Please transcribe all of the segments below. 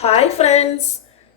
Hi friends,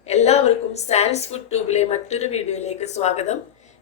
എല്ലാവർക്കും sans food ട്യൂബിലെ മറ്റൊരു വീഡിയോയിലേക്ക് സ്വാഗതം.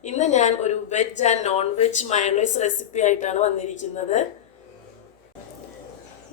ഇന്ന് ഞാൻ ഒരു veg and non veg mayonnaise recipe ആയിട്ടാണ് വന്നിരിക്കുന്നത്.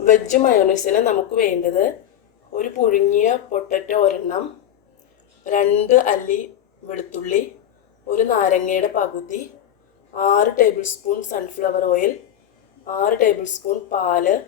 വെജ് മയോണൈസിന് നമുക്ക് വേണ്ടത് ഒരു പുഴുങ്ങിയ പൊട്ടറ്റോ ഒരെണ്ണം, 2 അല്ലി വെളുത്തുള്ളി, ഒരു നാരങ്ങയുടെ പകുതി, 6 table spoon sunflower oil, 6 table spoon പാല്,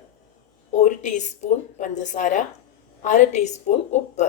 1 ടീസ്പൂൺ പഞ്ചസാര, 1/2 ടീസ്പൂൺ ഉപ്പ്.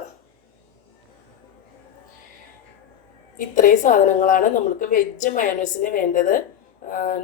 ഇത്രയും സാധനങ്ങളാണ് നമുക്ക് വെജ് മയോണൈസിന് വേണ്ടത്.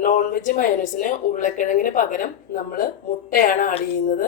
നോൺ വെജ് മയോണൈസിന് ഉരുളക്കിഴങ്ങിന് പകരം നമ്മൾ മുട്ടയാണ് ആഡ് ചെയ്യുന്നത്.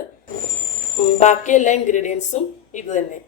ബാക്കി എല്ലാ ഇൻഗ്രീഡിയൻസും ഇത് തന്നെ.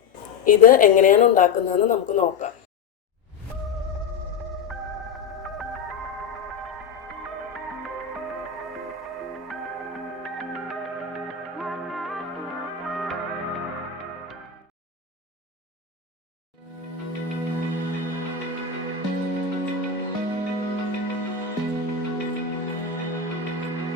ഇത് എങ്ങനെയാണ് ഉണ്ടാക്കുന്നതെന്ന് നമുക്ക് നോക്കാം.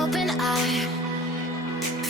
Open eye,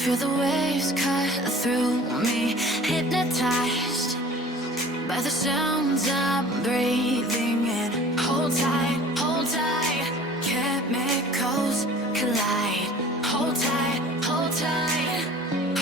feel the waves cut through me, hypnotized by the sounds I'm breathing in. Hold tight, chemicals collide. Hold tight, hold tight,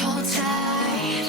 hold tight.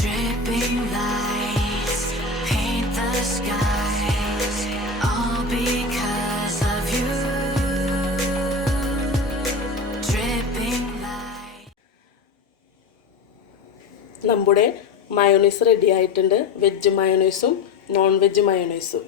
Dripping lights paint the skies, all because of you. നമ്മുടെ mayonnaise ready ആയിട്ടുണ്ട്. Veg മയോണൈസും non veg മയോണൈസും.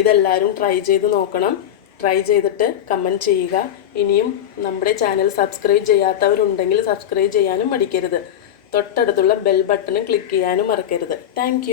ഇതെല്ലാവരും try ചെയ്ത് നോക്കണം. Try ചെയ്തിട്ട് comment ചെയ്യുക. ഇനിയും നമ്മുടെ ചാനൽ സബ്സ്ക്രൈബ് ചെയ്യാത്തവരുണ്ടെങ്കിൽ സബ്സ്ക്രൈബ് ചെയ്യാനും മടിക്കരുത്. തൊട്ടടുത്തുള്ള ബെൽ ബട്ടൺ ക്ലിക്ക് ചെയ്യാനും മറക്കരുത്. താങ്ക്